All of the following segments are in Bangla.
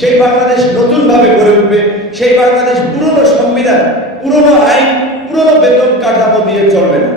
সেই বাংলাদেশ নতুন ভাবে গড়ে উঠবে। সেই বাংলাদেশ পুরনো সংবিধান, পুরনো আইন, পুরনো বেতন কাঠামো দিয়ে চলবে না।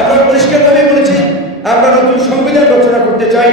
আমরা পরিষ্কারভাবে বলেছি, আমরা নতুন সংবিধান রচনা করতে চাই।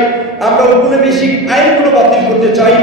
আমরা উপনিবেশিক আইনগুলো বাতিল করতে চাই,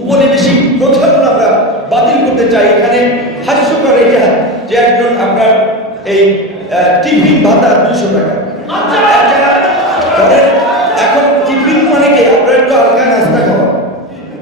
উপনিবেশিক প্রথাগুলো আমরা বাতিল করতে চাই। এখানে হাস্যকর এটা যে একজন আপনার এই টিফিন ভাতা 200 টাকা, এখন টিফিন মানে কি আপনার একটু হালকা নাস্তা খাওয়া,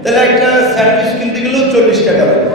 তাহলে একটা স্যান্ডউইচ কিনতে গেলেও 40 টাকা লাগে।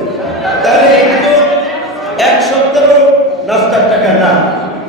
তাহলে এগুলো এক সপ্তাহ নাস্তার টাকা না।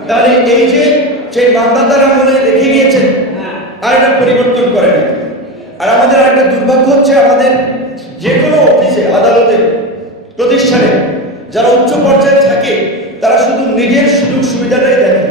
তাহলে এই যে সেই বান্দাদার আমলে রেখে গিয়েছেন, আর এটা পরিবর্তন করে না। আর আমাদের আরেকটা দুর্ভাগ্য হচ্ছে, আমাদের যে কোনো অফিসে, আদালতে, প্রতিষ্ঠানে যারা উচ্চ পর্যায়ে থাকে তারা শুধু নিজের সুযোগ সুবিধাটাই দেখে।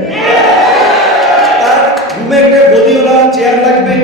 তার রুমে একটা গদিওয়ালা চেয়ার লাগবে,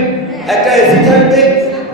একটা এসি থাকবে,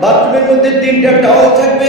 বাথরুমের মধ্যে 3টা টাওয়াল থাকবে,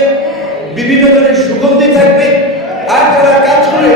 বিভিন্ন ধরনের সুগন্ধি থাকবে। আর যারা কাজ করে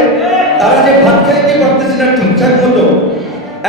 তারা যে ভাত খাইতে পারতেছে না ঠিকঠাক মতো,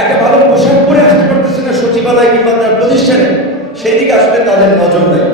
একটা ভালো পোশাক পরে আসতে পারতেছে না সচিবালয় কিংবা তার প্রতিষ্ঠানে, সেই দিকে আসলে তাদের নজর নেই।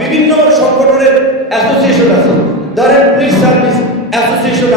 বিভিন্ন সংগঠনের অ্যাসোসিয়েশন আছে, ধরেন পুলিশ সার্ভিস অ্যাসোসিয়েশন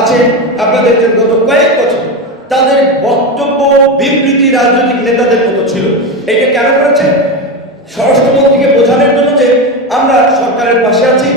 আছে আপনাদের গত কয়েক বছর। তাদের বক্তব্য বিবৃতি রাজনৈতিক নেতাদের মতো ছিল। এটা কেন করেছে? স্বরাষ্ট্রমন্ত্রীকে বোঝানোর জন্য যে আমরা সরকারের পাশে আছি,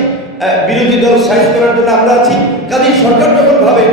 বিরোধী দল সাইজ করার জন্য আমরা আছি। কাজেই সরকার যখন ভাবে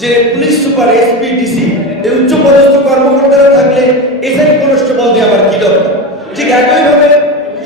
যে পুলিশ সুপার, এসপি, ডিসি এই উচ্চ পদস্থ কর্মকর্তারা থাকলে এসআই কনস্টেবল দিয়ে আমার কি দরকার, ঠিক একইভাবে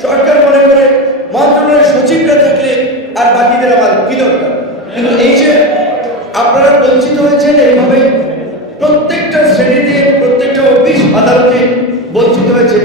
সরকার মনে করে মন্ত্রণালয়ের সচিবরা থাকলে আর বাকিদের আমার কি দরকার। কিন্তু এই যে আপনারা বঞ্চিত হয়েছেন, এইভাবে প্রত্যেকটা শ্রেণীতে, প্রত্যেকটা অফিস আদালতে বঞ্চিত হয়েছে।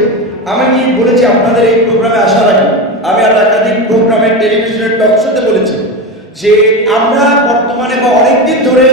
আমি কি বলেছি আপনাদের এই প্রোগ্রামে আসার আগে, আমি আর একাধিক প্রোগ্রামে, টেলিভিশনের টক শোতে বলেছি যে আমরা বর্তমানে বা অনেকদিন ধরে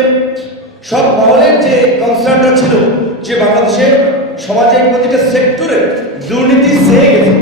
সব মহলের যে কনসার্নটা ছিল যে বাংলাদেশের সমাজের প্রতিটা সেক্টরে দুর্নীতি ছেয়ে গেছে,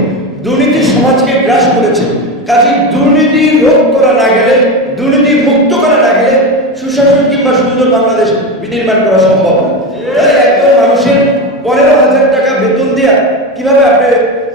দুর্নীতি সমাজকে গ্রাস করেছে। কাজেই দুর্নীতি রোধ করা না গেলে, দুর্নীতি মুক্ত করা না গেলে সুশাসন কিংবা সুন্দর বাংলাদেশ বিনির্মাণ করা সম্ভব না। তাহলে একজন মানুষের 15,000 টাকা বেতন দেওয়া কিভাবে আপনি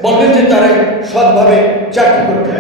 বলবেন যে তারা সৎভাবে চাকরি করতে?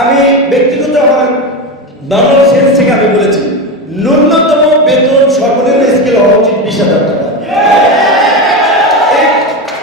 আমি ব্যক্তিগত আমার নর্মাল সেন্স থেকে আমি বলেছি, ন্যূনতম বেতন সর্বনিম্ন স্কেল হওয়া উচিত 20,000 টাকা।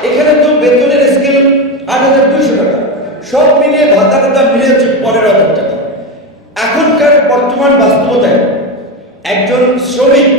এখানে তো বেতনের স্কেল 8,200 টাকা, সব মিলিয়ে ভাতা টাতা মিলে হচ্ছে 15,000 টাকা। এখনকার বর্তমান বাস্তবতায় একজন শ্রমিক,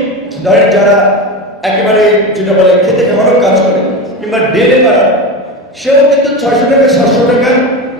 ধরেন যারা একেবারে যেটা বলে খেতে খাওয়ারও কাজ করে কিংবা ডেলে মারা, সেও কিন্তু 600 টাকা 700 টাকা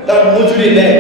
তার মজুরি নেয়।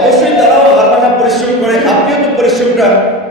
অবশ্যই তারাও হারমানা পরিশ্রম করে, আপনিও তো পরিশ্রমটা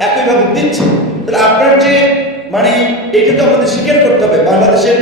একইভাবে দিচ্ছেন। তাহলে আপনার যে মানে এটা তো আমাদের স্বীকার করতে হবে, বাংলাদেশের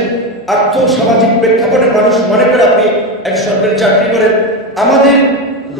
আর্থ সামাজিক প্রেক্ষাপটে মানুষ মনে করে আপনি এক সরকারি চাকরি করেন। আমাদের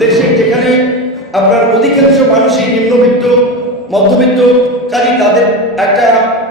দেশে যেখানে আপনার অধিকাংশ মানুষই নিম্নবিত্ত, মধ্যবিত্ত, কাজে তাদের একটা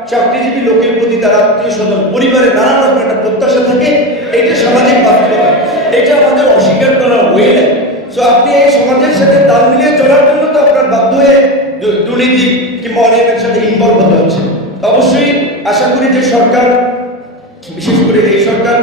চাকরিজীবী লোকের প্রতি তার আত্মীয় স্বজন, পরিবারের নানা রকম একটা প্রত্যাশা থাকে। এইটা সামাজিক বাস্তবতা, এটা আমাদের অস্বীকার করার হয়ে নেই। সো আপনি এই সমাজের সাথে তাল মিলিয়ে চলার জন্য তো আপনার বাধ্য হয়ে দুর্নীতি কিংবা অনিয়মের সাথে ইনভলভ হতে হচ্ছে। অবশ্যই আশা করি যে সরকার, বিশেষ করে এই সরকার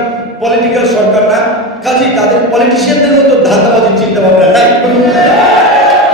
পলিটিক্যাল সরকার না, কাজেই তাদের পলিটিশিয়ানদের মতো ধাঁধাবাজির চিন্তা ভাবনা নাই।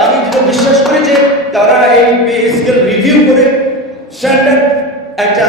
আমি যেটা বিশ্বাস করি যে তারা এই পে স্কেল রিভিউ করে স্ট্যান্ডার্ড একটা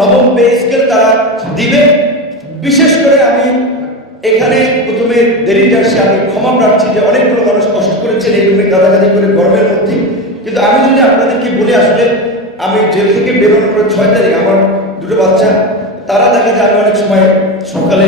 নবম পে স্কেল তারা দিবে। বিশেষ করে আমি এখানে প্রথমে দেরিটা আসছে, আমি ক্ষমা প্রার্থী যে অনেকগুলো মানুষ কষ্ট করেছেন এই রুমে গাদাগাদি করে গরমের মধ্যে। কিন্তু আমি যদি আপনাদেরকে বলি, আসলে আমি জেল থেকে বেরোনোর পর 6 তারিখ আমার দুটো বাচ্চা, তারা দেখা যায় আমি অনেক সময় সকালে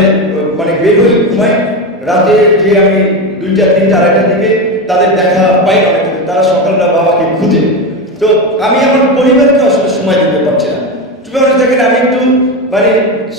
মানে বের হই, ঘুমাই, রাতে যে আমি 2টা 3টা 2:30টার দিকে তাদের দেখা পাই না, অনেকে তারা সকালবেলা বাবাকে খুঁজে। তো আমি আমার পরিবারকে আসলে সময় দিতে পারছি না। তুমি অনেক দেখেন আমি একটু মানে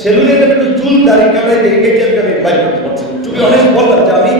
সেলুনে একটু চুল দাড়ি কাটাই এটিএমকে আমি বাইর করতে পারছি না। তুমি অনেক বললাম যে আমি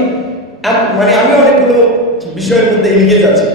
মানে আমি অনেকগুলো বিষয়ের মধ্যে এঙ্গেজ আছি,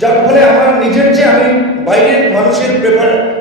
যার ফলে আমার নিজের যে আমি বাইরের মানুষের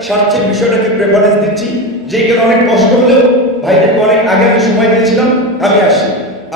স্বার্থের বিষয়টাকে প্রেফারেন্স দিচ্ছি, যেই কারণে অনেক কষ্ট হলেও ভাইদেরকে অনেক আগে আমি সময় দিয়েছিলাম। আমি আসি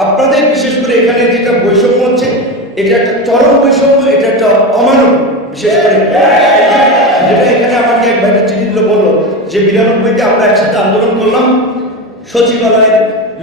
আপনাদের, বিশেষ করে এখানে যেটা বৈষম্য হচ্ছে, এটা একটা চরম বৈষম্য, এটা একটা অমানব। বিশেষ করে যেটা এখানে আমাকে এক ভাইটা চিঠি দিল, বললো যে 92-তে আমরা একসাথে আন্দোলন করলাম, সচিবালয়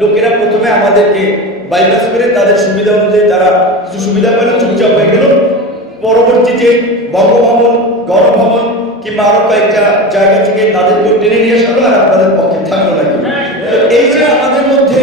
লোকেরা প্রথমে আমাদেরকে বাইপাস করে তাদের সুবিধা অনুযায়ী তারা কিছু সুবিধা পেল, চুপচাপ হয়ে গেল। পরবর্তীতে বঙ্গভবন, গণভবন কিংবা আরো কয়েকটা জায়গা থেকে তাদেরকে টেনে নিয়ে আসলো, আর আপনাদের পক্ষে থাকলো না। এই যে আমাদের মধ্যে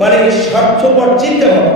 মানে স্বার্থপর চিন্তা ভাবনা,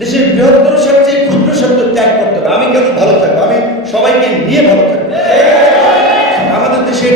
দেশের বৃহত্তর স্বার্থে ক্ষুদ্র স্বার্থ ত্যাগ করতে হবে। আমি কেন ভালো থাকবো, আমি সবাইকে নিয়ে ভালো থাকবো। আমাদের দেশের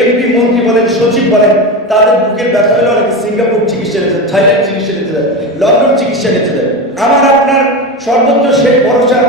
এমপি, মন্ত্রী বলেন, সচিব বলেন, তাদের বুকের ব্যথা হলে অনেকে সিঙ্গাপুর চিকিৎসা নিতে যায়, থাইল্যান্ড চিকিৎসা নিতে যায়, লন্ডন চিকিৎসা নিতে যায়। আমার আপনার সর্বোচ্চ শেষ ভরসা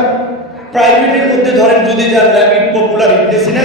প্রাইভেটের মধ্যে ধরেন যদি যান র্যাপিড, পপুলার, ইমপ্রেসি না,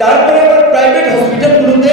তারপরে আবার প্রাইভেট হসপিটালগুলোতে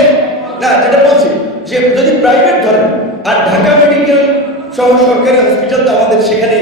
না, যেটা বলছি যে যদি প্রাইভেট ধরেন, আর ঢাকা মেডিকেল সহ সরকারি হসপিটাল তো আমাদের সেখানে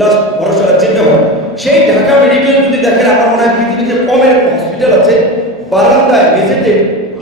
লাস্ট ভরসা চিন্তা হয়। সেই ঢাকা মেডিকেল যদি দেখেন, আমার মনে হয় পৃথিবীতে কমের হসপিটাল আছে বারান্দায় মেঝেতে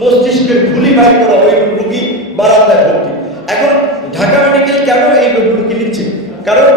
মস্তিষ্কের গুলি বাইর করা ওই রোগী বারান্দায় ভর্তি। এখন ঢাকা মেডিকেল কেন এই রোগীকে নিচ্ছে? কারণ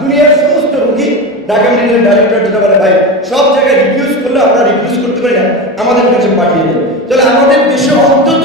দুনিয়ার সমস্ত রোগী ঢাকা মেডিকেলের ডাইরেক্টর যেটা বলে, ভাই সব জায়গায় রিফিউজ করলে আমরা রিফিউজ করতে পারি না, আমাদের কাছে পাঠিয়ে দেয়। তাহলে আমাদের দেশে অন্তত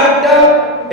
8টা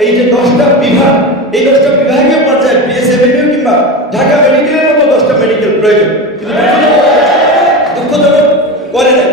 এই যে 10টা বিভাগ, এই 10টা বিভাগীয় পর্যায়ে বিএসএমএমইউ কিংবা ঢাকা মেডিকেলের মতো 10টা মেডিকেল প্রয়োজন, কিন্তু দুঃখজনক করে নাই।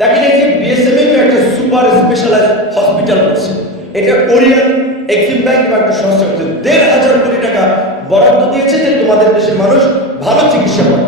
দেখেন এই যে বিএসএমএমইউ একটা সুপার স্পেশালাইজড হসপিটাল করছে, এটা কোরিয়ান এক্সিম ব্যাংক বা একটা সংস্থা 1,500 কোটি টাকা বরাদ্দ দিয়েছে যে তোমাদের দেশের মানুষ ভালো চিকিৎসা পায়।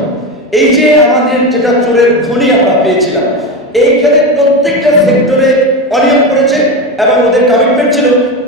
এই যে আমাদের যেটা চোরের খনি আমরা পেয়েছিলাম, এইখানে প্রত্যেকটা সেক্টরে অনিয়ম করেছে এবং ওদের কমিটমেন্ট ছিল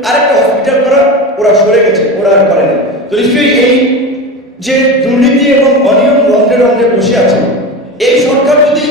আরেকটা হসপিটাল করা, ওরা সরে গেছে, ওরা আর করে না। তো নিশ্চয়ই এই যে দুর্নীতি এবং অনিয়ম রন্ধ্রে রন্ধ্রে বসে আছে, এই সরকার যদি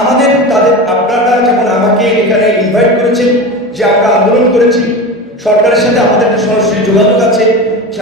আমাদের তাদের, আপনারা যেমন আমাকে এখানে ইনভাইট করেছেন যে আমরা আন্দোলন করেছি, সরকারের সাথে আমাদের সরাসরি যোগাযোগ আছে,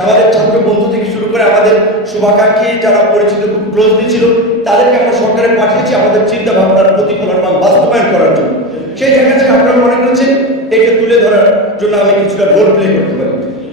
আমাদের ছাত্র বন্ধু থেকে শুরু করে আমাদের শুভাকাঙ্ক্ষী যারা পরিচিত খুব ক্লোজলি ছিল, তাদেরকে আমরা সরকারে পাঠিয়েছি আমাদের চিন্তা ভাবনার প্রতিফলন বা বাস্তবায়ন করার জন্য। সেই জায়গা থেকে আপনারা মনে করেছেন একে তুলে ধরার জন্য আমি কিছুটা রোল প্লে করতে পারি,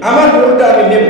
আমার রোলটা আমি নেব।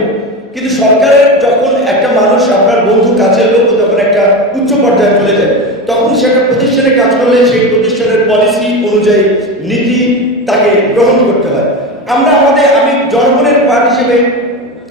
কিন্তু সরকারের যখন একটা মানুষ আপনার বন্ধু কাছের লোক যখন একটা উচ্চ পর্যায়ে চলে যায়, তখন সে একটা প্রতিষ্ঠানে কাজ করলে সেই প্রতিষ্ঠানের পলিসি অনুযায়ী নীতি তাকে গ্রহণ করতে হয়। আমি জনগণের পার্টি হিসেবে,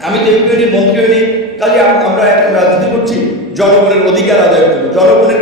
আমি তো এমপি হইনি, মন্ত্রী হইনি, কাজে আমরা এখন রাজনীতি করছি জনগণের অধিকার আদায়ের জন্য, জনগণের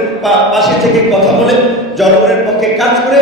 পাশে থেকে কথা বলে, জনগণের পক্ষে কাজ করে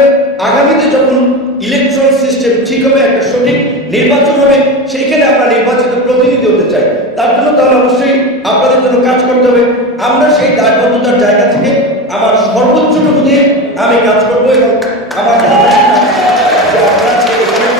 আগামীতে যখন ইলেকট্রাল সিস্টেম ঠিক হবে, একটা সঠিক নির্বাচন হবে, সেইখানে আমরা নির্বাচিত প্রতিনিধি হতে চাই। তার জন্য তাহলে অবশ্যই আপনাদের জন্য কাজ করতে হবে। আমরা সেই দায়বদ্ধতার জায়গা থেকে আমার সর্বোচ্চটুকু দিয়ে আমি কাজ করবো এবং আমার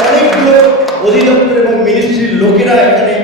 অনেকগুলো অধিদপ্তর এবং মিনিস্ট্রির লোকেরা এখানে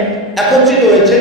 একত্রিত হয়েছে।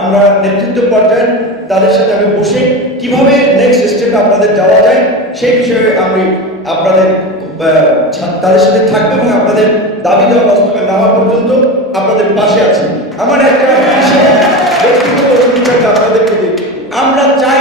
আমরা নেতৃত্ব পর্যায়ে তাদের সাথে আমি বসে কিভাবে নেক্সট স্টেপে আপনাদের যাওয়া যায় সেই বিষয়ে আমি আপনাদের তাদের সাথে থাকবো এবং আপনাদের দাবি দেওয়া বাস্তবায়ন না হওয়া পর্যন্ত আপনাদের পাশে আছি। আমার একটা ব্যক্তিগত অভিজ্ঞতা আপনাদেরকে দিই। আমরা চাই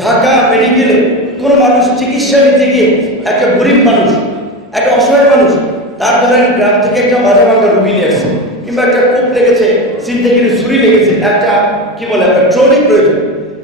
ঢাকা মেডিকেলে কোনো মানুষ চিকিৎসা নিতে গিয়ে, একটা গরিব মানুষ, একটা অসহায় মানুষ, তার ধরেন গ্রাম থেকে একটা মাঝা ভাঙা রুগী নিয়ে আসছে, কিংবা একটা কূপ লেগেছে, সিন থেকে ছুরি লেগেছে, একটা কি বলে একটা ট্রলি প্রয়োজন।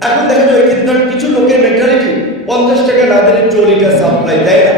এখন দেখা যায় কিন্তু কিছু লোকের মেন্টালিটি 50 টাকা না দিলে ট্রলিটা সাপ্লাই দেয় না।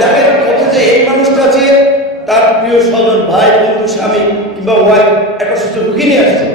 দেখেন কথা যে এই মানুষটা আছে, তার প্রিয় স্বজন, ভাই, বন্ধু, স্বামী কিংবা ওয়াইফ একটা সুস্থ রুগী নিয়ে আসছে,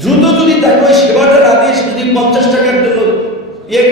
দ্রুত যদি তাকে ওই সেবাটা না দিয়ে সে যদি 50 টাকার জন্য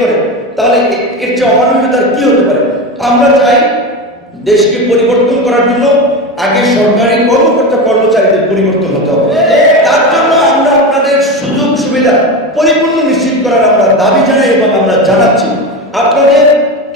করে, তাহলে এর যে অমানবিকতার কি হতে পারে? আমরা চাই দেশকে পরিবর্তন করার জন্য আগে সরকারি কর্মকর্তা কর্মচারীদের পরিবর্তন হতে হবে। তার জন্য আমরা আপনাদের সুযোগ সুবিধা পরিপূর্ণ নিশ্চিত করার আমরা দাবি জানাই এবং আমরা জানাচ্ছি। আপনাদের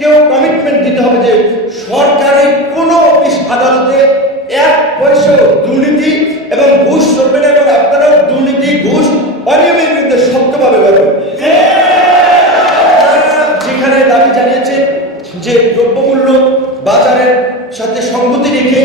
কেউ কমিটমেন্ট দিতে হবে যে সরকারি কোনো অফিস আদালতে 1 পয়সা দুর্নীতি এবং ঘুষ চলবে না, এবং আপনারাও দুর্নীতি, ঘুষ, অনিয়মের বিরুদ্ধে শক্তভাবে লড়বেন। যেখানে দাবি জানিয়েছেন যে দ্রব্যমূল্য বাজারের সাথে সঙ্গতি রেখে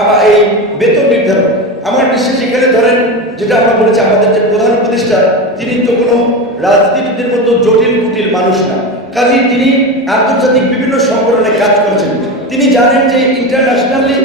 আমার এই বেতন নির্ধারণ, আমার বিশ্বাস এখানে ধরেন যেটা আমরা বলেছি, আমাদের যে প্রধান উপদেষ্টা তিনি তো কোনো রাজনীতিবিদদের মতো জটিল কুটিল মানুষ না, কাজে তিনি আন্তর্জাতিক বিভিন্ন সংগঠনে কাজ করেছেন। তিনি জানেন যে ইন্টারন্যাশনালি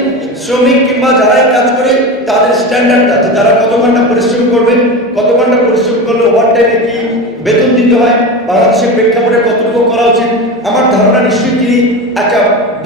শ্রমিক কিংবা যারাই কাজ করে তাদের স্ট্যান্ডার্ডটা, যে তারা কত ঘন্টা পরিশ্রম করবে, কত ঘন্টা পরিশ্রম করলে ওভার টাইমে কি বেতন দিতে হয়, বাংলাদেশের প্রেক্ষাপটে কতটুকু করা উচিত। আমার ধারণা নিশ্চয়ই তিনি একটা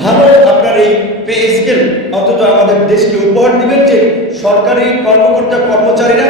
ভালো আপনার এই পে স্কেল অন্তত আমাদের দেশকে উপহার দিবেন, যে সরকারি কর্মকর্তা কর্মচারীরা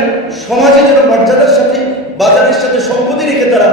সমাজে যেন মর্যাদার সাথে বাজারের সাথে সম্পত্তি রেখে তারা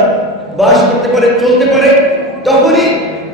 বাস করতে পারে, চলতে পারে, তখনই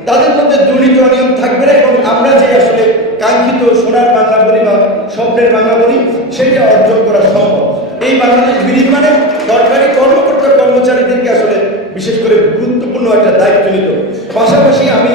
তাদের মধ্যে দুর্নীতি অনিয়ম থাকবে না এবং আমরা যে আসলে কাঙ্ক্ষিত সোনার বাংলা বলি বা স্বপ্নের বাংলা বলি সেটা অর্জন করা সম্ভব। এই বাংলাদেশ বিনির্মাণে সরকারি কর্মকর্তা কর্মচারীদেরকে আসলে বিশেষ করে গুরুত্বপূর্ণ একটা দায়িত্ব নিত। পাশাপাশি আমি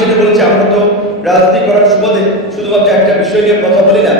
যেটা বলেছি, আমরা তো রাজনীতি করার সুবাদে শুধুমাত্র একটা বিষয় নিয়ে কথা বলি না,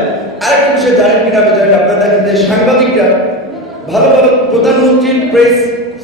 আরেকটা বিষয় জানেন কিনা আমি জানি না, আপনারা দেখেন যে সাংবাদিকরা ভালো ভালো প্রধানমন্ত্রীর প্রেস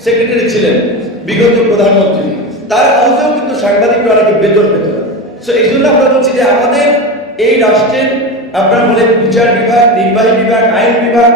সেক্রেটারি ছিলেন, বিগত প্রধানমন্ত্রী, তার হাউসেও কিন্তু সাংবাদিকরা অনেকে বেতন পেত না। সো এই জন্য আমরা বলছি যে আমাদের এই রাষ্ট্রের আপনার বলে বিচার বিভাগ, নির্বাহী বিভাগ, আইন বিভাগ,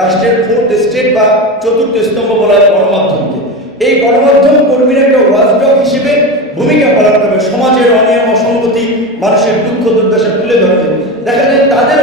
রাষ্ট্রের ফোর্থ স্টেট বা চতুর্থ স্তম্ভ বলা হয় গণমাধ্যমকে, এই গণমাধ্যম কর্মীর একটা ওয়াচডগ হিসেবে ভূমিকা পালন করবে, সমাজের অনিয়ম অসঙ্গতি মানুষের দুঃখ দুর্দশা তুলে ধরতে। দেখা যায় তাদের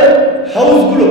হাউসগুলো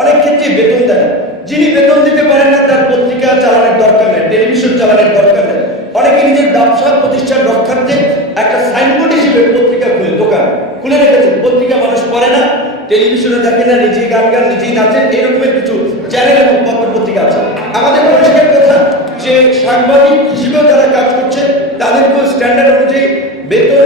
অনেক ক্ষেত্রে বেতন দেয় না, যিনি বেতন দিতে পারেন না তার পত্রিকা চালানোর দরকার নেই, টেলিভিশন চালানোর দরকার নেই, অনেকে নিজের ব্যবসা প্রতিষ্ঠান রক্ষার্থে একটা সাইনবোর্ড হিসেবে পত্রিকা দোকান খুলে রেখেছে, পত্রিকা মানুষ পড়ে না, টেলিভিশনে দেখে না, নিজেই গান নিজেই নাচেন, এরকমের কিছু চ্যানেল এবং পত্র পত্রিকা আছে। আমাদের পরিষ্কার কথা যে সাংবাদিক হিসেবেও যারা কাজ করছে তাদেরকেও স্ট্যান্ডার্ড অনুযায়ী বেতন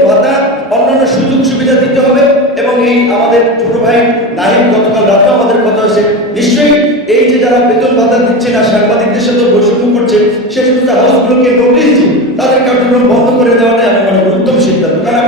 ভাতা অন্যান্য সুযোগ সুবিধা দিতে হবে। এবং এই আমাদের ছোট ভাই নাহিম গতকাল রাতে আমাদের কথা হয়েছে, নিশ্চয়ই এই যে যারা বেতন ভাতা দিচ্ছে না, সাংবাদিকদের সাথে বৈষম্য করছে, সে সমস্ত হাউসগুলোকে নোটিশ দিন, তাদের কার্যক্রম বন্ধ করে দেওয়াটাই আমি মনে করি উত্তম সিদ্ধান্ত। কারণ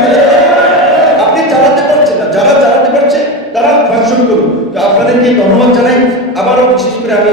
আপনি চালাতে পারছেন না, যারা চালাতে পারছে তারা ফাংশন করুন। তো আপনাদেরকে ধন্যবাদ জানাই। আবারও বিশেষ করে আমি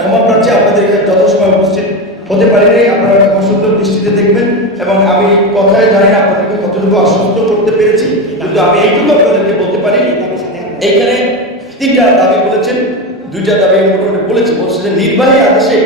ক্ষমা প্রার্থী, আপনাদের এখানে যত সময় উপস্থিত হতে পারিনি, আপনারা সুন্দর দৃষ্টিতে দেখবেন। এবং আমি কথায় জানি না আপনাদেরকে কতটুকু আশ্বস্ত করতে পেরেছি, কিন্তু আমি এইটুকু আপনাদেরকে বলতে পারি, এইখানে 3টা দাবি বলেছেন, 2টা দাবি মোটামুটি বলছে যে নির্বাহী আদেশে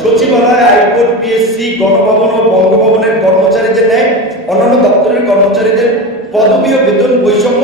সচিবালয়, হাইকোর্ট, পিএসসি, গণভবন ও বঙ্গভবনের কর্মচারীদের ন্যায় অন্যান্য দপ্তরের কর্মচারীদের পদবি ও বেতন বৈষম্য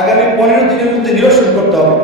আগামী 15 দিনের মধ্যে নিরসন করতে হবে।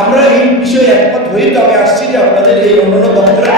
আমরা এই বিষয়ে একমত হয়ে তো আমি আসছি যে আপনাদের এই অন্যান্য দপ্তরের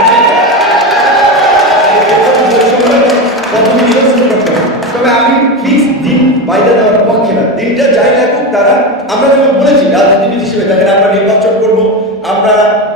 তবে আমি ফিক্স দিন বাইরে দেওয়ার পক্ষে না, দিনটা যাই লাগুক তারা, আমরা যেমন বলেছি রাজনীতিবিদ হিসেবে দেখেন আমরা নির্বাচন করব, আমরা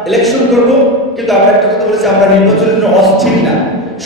ইলেকশন করব, কিন্তু আমরা একটা কথা বলেছি আমরা নির্বাচনের জন্য অস্থির না,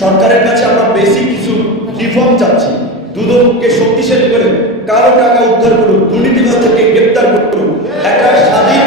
সরকারের কাছে আমরা বেসিক কিছু রিফর্ম চাচ্ছি, দুদককে শক্তিশালী করে কারো টাকা উদ্ধার করুন, দুর্নীতিবাজকে গ্রেপ্তার করুন, একটা স্বাধীন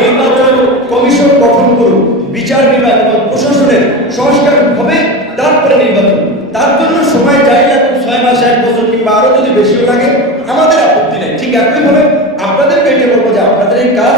নির্বাচন কমিশন গঠন করুন, বিচার বিভাগ এবং প্রশাসনের সংস্কার হবে, তারপরে নির্বাচন। তার জন্য সময় যাই লাগুক, 6 মাস 1 বছর কিংবা আরো যদি বেশিও লাগে, আমাদের আপত্তি নেই। ঠিক একইভাবে আপনাদেরকে এটা বলবো যে আপনাদের এই কাজ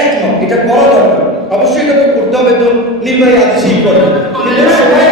একমত, এটা করা দরকার, অবশ্যই এটা তো করতে হবে, তো নির্বাহী আদেশই করে, কিন্তু সময়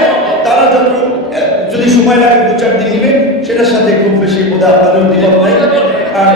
তারা যদি সময় লাগে 2-4 দিন নেবে, সেটার সাথে খুব বেশি বোধ আপনাদের দ্বিমত নাই। আর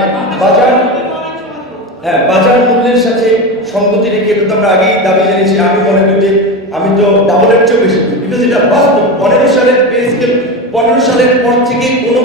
বাজার মূল্যের সাথে সঙ্গতি রেখে এটা তো আমরা আগেই দাবি জানিয়েছি। আমি মনে করি যে আমি তো ডাবলের চেয়েও বেশি, বিকজ এটা বাস্তব। 15 সালের পে স্কেল, 15 সালের পর থেকে কোনো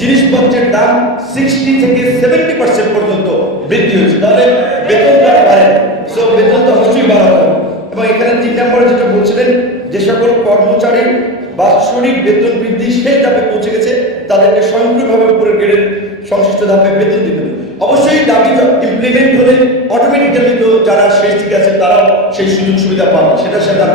জিনিসপত্রের দাম 60 থেকে 70% পর্যন্ত বৃদ্ধি হয়েছে, তাহলে বেতন তারা বাড়ে, সো বেতন তো অবশ্যই বাড়াতে হবে। এবং এখানে 3 নম্বরে যেটা বলছিলেন, যে সকল কর্মচারীর বাৎসরিক বেতন বৃদ্ধি সেই ধাপে পৌঁছে গেছে, তাদেরকে স্বয়ংক্রিয়ভাবে উপরের গ্রেডের সংশ্লিষ্ট ধাপে বেতন দিতে হবে। অবশ্যই দাবি ইমপ্লিমেন্ট হলে অটোমেটিক্যালি তো যারা শেষ দিকে আছে তারাও সেই সুযোগ সুবিধা পাবে, সেটার সাথে আমি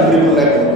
পরিপূর্ণ একমত।